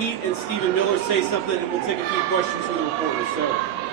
Pete and Stephen Miller say something, and we'll take a few questions from the reporters. So,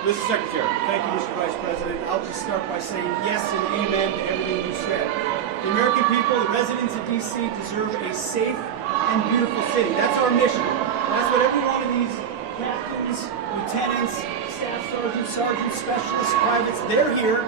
Mr. Secretary. Thank you, Mr. Vice President. I'll just start by saying yes and amen to everything you said. The American people, the residents of D.C. deserve a safe and beautiful city. That's our mission. That's what every one of these captains, lieutenants, staff sergeants, specialists, privates, they're here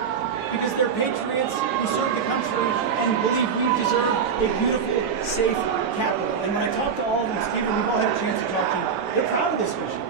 because they're patriots who serve the country and believe we deserve a beautiful, safe capital. And when I talk to all of them, Stephen, we've all had a chance to talk to them, they're proud of this mission.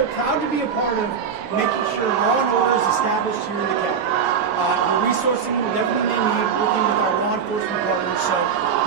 They're proud to be a part of making sure law and order is established here in the capital. We're resourcing with everything they need, working with our law enforcement partners. So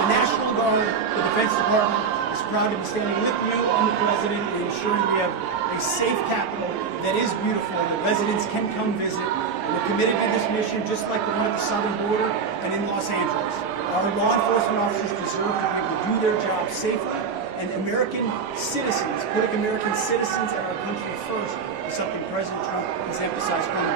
the National Guard, the Defense Department, is proud to be standing with you and the President in ensuring we have a safe capital that is beautiful and the residents can come visit. And we're committed to this mission just like the one at the southern border and in Los Angeles. Our law enforcement officers deserve to be able to do their job safely. And American citizens, putting American citizens and our country first, is something President Trump has emphasized from the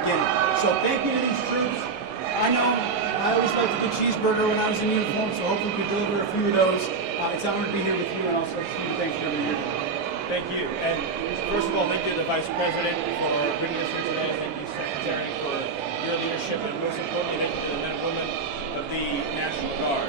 beginning. So thank you to these troops. I know I always liked a good cheeseburger when I was in uniform, so hopefully we could deliver a few of those. It's an honor to be here with you, and also Steve, thanks for having me here. Thank you. And first of all, thank you to the Vice President for bringing us here today. Thank you, Secretary, for your leadership, and most importantly, thank you to the men and women of the National Guard.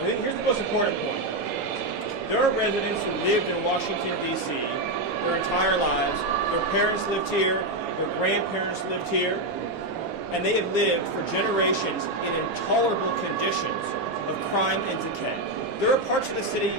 I think here's the most important point. There are residents who lived in Washington, D.C. their entire lives. Their parents lived here, their grandparents lived here, and they have lived for generations in intolerable conditions of crime and decay. There are parts of the city,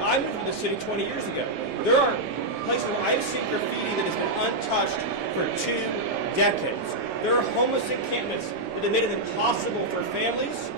I moved to the city 20 years ago. There are places where I've seen graffiti that has been untouched for 2 decades. There are homeless encampments that have made it impossible for families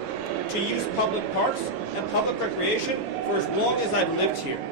to use public parks and public recreation for as long as I've lived here.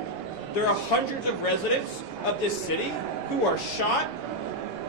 There are hundreds of residents of this city who are shot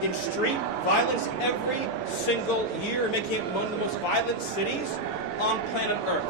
in street violence every single year, making it one of the most violent cities on planet Earth.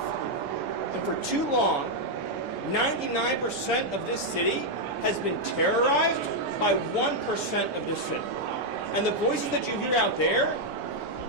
And for too long, 99% of this city has been terrorized by 1% of this city. And the voices that you hear out there,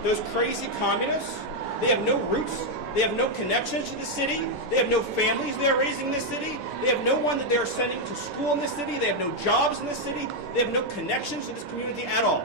those crazy communists, they have no roots, they have no connections to the city, they have no families they are raising in this city, they have no one that they are sending to school in this city, they have no jobs in this city, they have no connections to this community at all.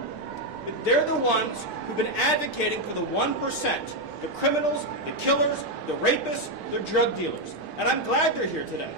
But they're the ones who've been advocating for the 1%, the criminals, the killers, the rapists, the drug dealers. And I'm glad they're here today.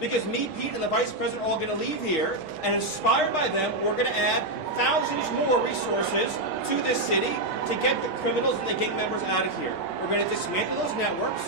Because me, Pete, and the Vice President are all going to leave here, and inspired by them, we're going to add thousands more resources to this city to get the criminals and the gang members out of here. We're going to dismantle those networks,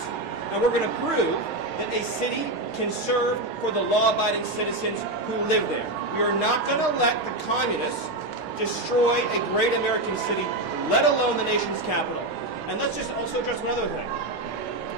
and we're going to prove that a city can serve for the law-abiding citizens who live there. We are not going to let the communists destroy a great American city, let alone the nation's capital. And let's just also address one other thing.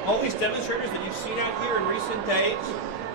All these demonstrators that you've seen out here in recent days,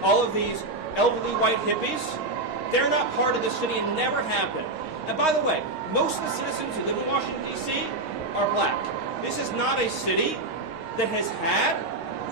all of these elderly white hippies, they're not part of the city and never have been. And by the way, most of the citizens who live in Washington, D.C. are black. This is not a city that has had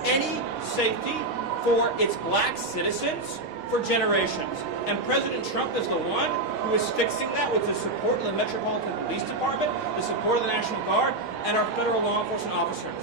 any safety for its black citizens for generations. And President Trump is the one who is fixing that with the support of the Metropolitan Police Department, the support of the National Guard, and our federal law enforcement officers.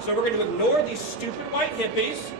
So we're going to ignore these stupid white hippies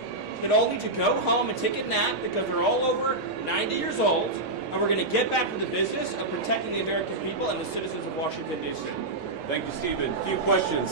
that all need to go home and take a nap because they're all over 90 years old, and we're going to get back to the business of protecting the American people and the citizens of Washington, D.C. Thank you, Stephen. A few questions.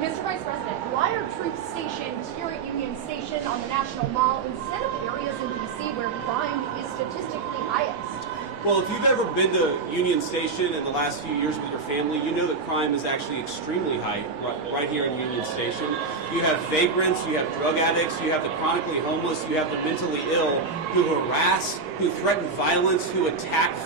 Mr. Vice President, why are troops stationed here at Union Station on the National Mall instead of areas in D.C. where crime is statistically highest? Well, if you've ever been to Union Station in the last few years with your family, you know that crime is actually extremely high right here in Union Station. You have vagrants, you have drug addicts, you have the chronically homeless, you have the mentally ill who harass, who threaten violence, who attack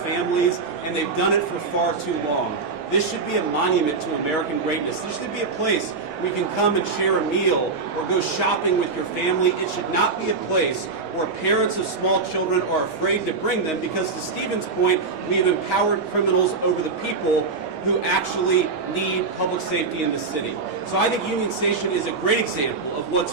families, and they've done it for far too long. This should be a monument to American greatness. This should be a place where you can come and share a meal or go shopping with your family. It should not be a place where parents of small children are afraid to bring them because, to Stephen's point, we have empowered criminals over the people who actually need public safety in the city. So I think Union Station is a great example of what's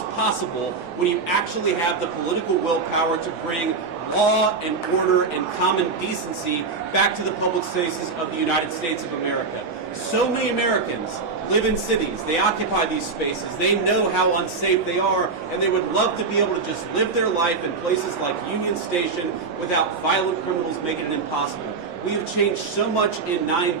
possible when you actually have the political willpower to bring law and order and common decency back to the public spaces of the United States of America. So many Americans live in cities. They occupy these spaces. They know how unsafe they are, and they would love to be able to just live their life in places like Union Station without violent criminals making it impossible. We have changed so much in 9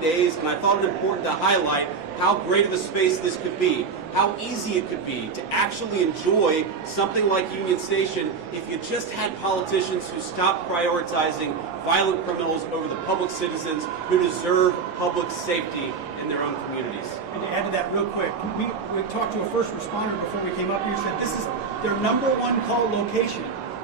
days, and I thought it important to highlight how great of a space this could be, how easy it could be to actually enjoy something like Union Station if you just had politicians who stopped prioritizing violent criminals over the public citizens who deserve public safety in their own communities. And to add to that real quick, we talked to a first responder before we came up here, said this is their #1 call location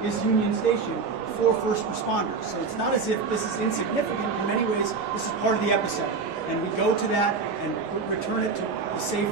is Union Station for first responders. So it's not as if this is insignificant. In many ways, this is part of the epicenter. And we go to that and return it to the safe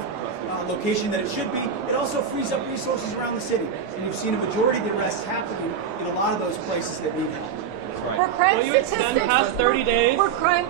location that it should be. It also frees up resources around the city. And you've seen a majority of the arrests happening in a lot of those places that need help. That's right. For crime Will you extend past 30 days? For crime.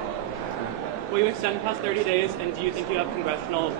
Will you extend past 30 days, and do you think you have congressional,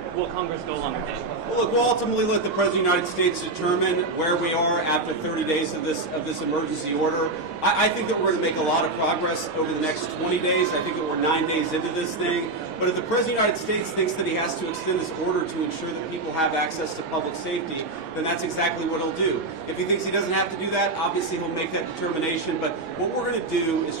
will Congress go along with it? Well, look, we'll ultimately let the President of the United States determine where we are after 30 days of this emergency order. I think that we're going to make a lot of progress over the next 20 days. I think that we're 9 days into this thing. But if the President of the United States thinks that he has to extend this order to ensure that people have access to public safety, then that's exactly what he'll do. If he thinks he doesn't have to do that, obviously he'll make that determination. But what we're going to do is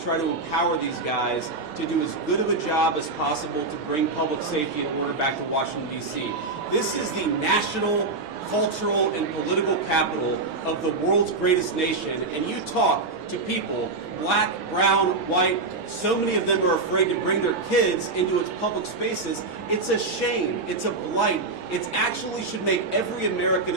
try to empower these guys to do as good of a job as possible to bring public safety and order back to Washington, D.C. This is the national, cultural, and political capital of the world's greatest nation. And you talk to people, black, brown, white, so many of them are afraid to bring their kids into its public spaces. It's a shame. It's a blight. It actually should make every American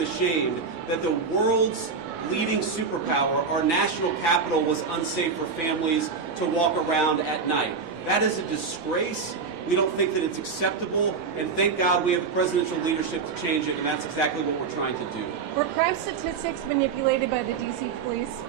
ashamed that the world's leading superpower, our national capital, was unsafe for families to walk around at night. That is a disgrace. We don't think that it's acceptable, and thank God we have the presidential leadership to change it, and that's exactly what we're trying to do. Were crime statistics manipulated by the D.C. police?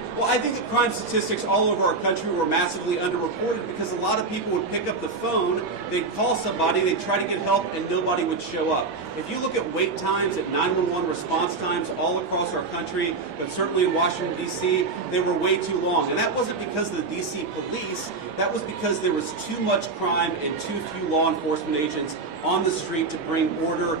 Well, I think that crime statistics all over our country were massively underreported because a lot of people would pick up the phone, they'd call somebody, they'd try to get help, and nobody would show up. If you look at wait times, at 911 response times all across our country, but certainly in Washington, D.C., they were way too long. And that wasn't because of the D.C. police, that was because there was too much crime and too few law enforcement agents on the street to bring order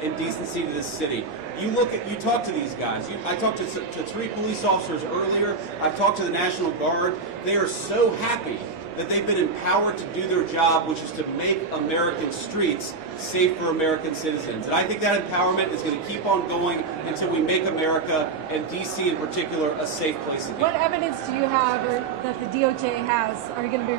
and decency to this city. You talk to these guys. I talked to 3 police officers earlier. I've talked to the National Guard. They are so happy that they've been empowered to do their job, which is to make American streets safe for American citizens. And I think that empowerment is going to keep on going until we make America, and D.C. in particular, a safe place again. What evidence do you have, or that the DOJ has? Are you going to be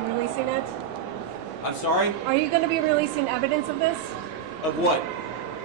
releasing it? I'm sorry? Are you going to be releasing evidence of this? Of what?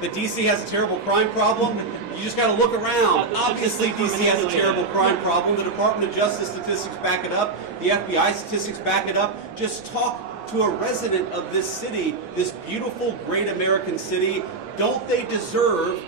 That D.C. has a terrible crime problem? You just got to look around. Obviously, D.C. has a terrible crime problem. The Department of Justice statistics back it up. The FBI statistics back it up. Just talk to a resident of this city, this beautiful, great American city. Don't they deserve...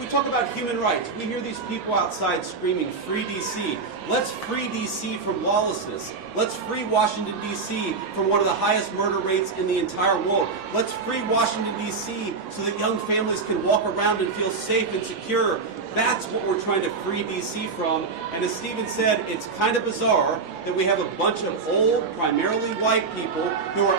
we talk about human rights. We hear these people outside screaming, "Free D.C." Let's free D.C. from lawlessness. Let's free Washington, D.C. from one of the highest murder rates in the entire world. Let's free Washington, D.C. so that young families can walk around and feel safe and secure. That's what we're trying to free D.C. from. And as Stephen said, it's kind of bizarre that we have a bunch of old, primarily white people who are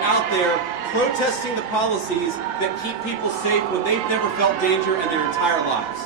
out there protesting the policies that keep people safe when they've never felt danger in their entire lives.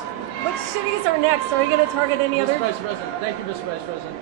Which cities are next? Are you going to target any other? Mr. Vice President, thank you, Mr. Vice President.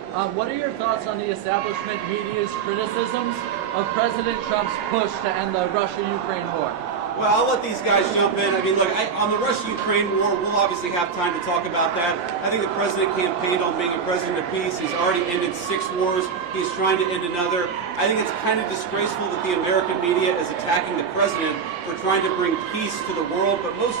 What are your thoughts on the establishment media's criticisms of President Trump's push to end the Russia-Ukraine war? Well, I'll let these guys jump in. I mean, look, on the Russia-Ukraine war, we'll obviously have time to talk about that. I think the president campaigned on being a president of peace. He's already ended 6 wars. He's trying to end another. I think it's kind of disgraceful that the American media is attacking the president for trying to bring peace to the world. But most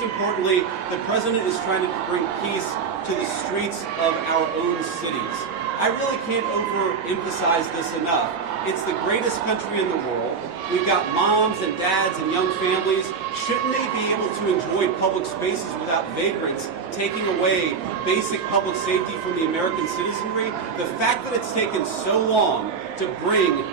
importantly, the president is trying to bring peace to the streets of our own cities. I really can't overemphasize this enough. It's the greatest country in the world. We've got moms and dads and young families Shouldn't they be able to enjoy public spaces without vagrants taking away basic public safety from the American citizenry? The fact that it's taken so long to bring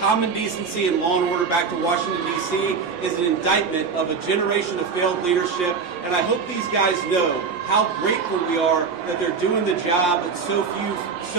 common decency and law and order back to Washington, D.C. is an indictment of a generation of failed leadership, and I hope these guys know how grateful we are that they're doing the job that so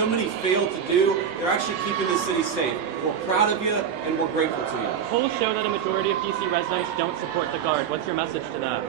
many failed to do. They're actually keeping the city safe. We're proud of you, and we're grateful to you. Polls show that a majority of D.C. residents don't support the Guard. What's your message to that?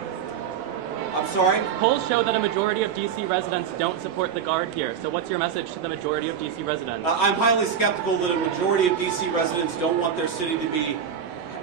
I'm sorry? Polls show that a majority of D.C. residents don't support the Guard here. So what's your message to the majority of D.C. residents? I'm highly skeptical that a majority of D.C. residents don't want their city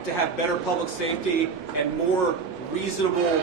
to have better public safety and more reasonable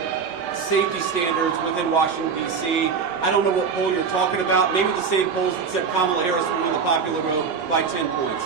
safety standards within Washington, D.C. I don't know what poll you're talking about. Maybe the same polls that said Kamala Harris would win the popular vote by 10 points.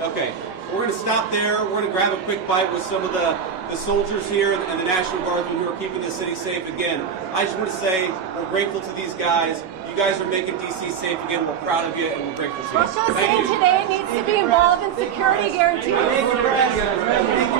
Okay, we're going to stop there. We're going to grab a quick bite with some of the soldiers here and the National Guardsmen who are keeping the city safe again. I just want to say we're grateful to these guys. You guys are making D.C. safe again. We're proud of you and we're grateful to you. Russia saying today needs to be involved in security guarantees. Thank you,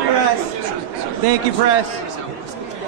press. Thank you, press.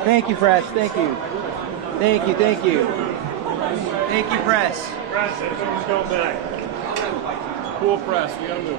Thank you, press. Thank you. Thank you, thank you. Thank you, press. Press, everyone's going back. Cool press, we gotta move.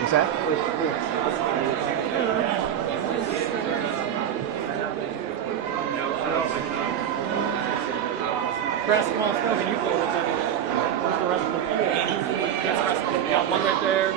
What's that? Press, come on, can you go? Where's the rest of them? Yeah, one right there.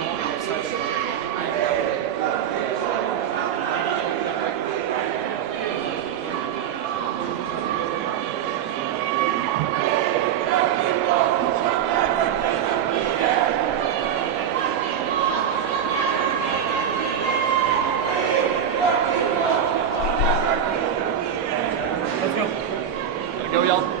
Go, y'all.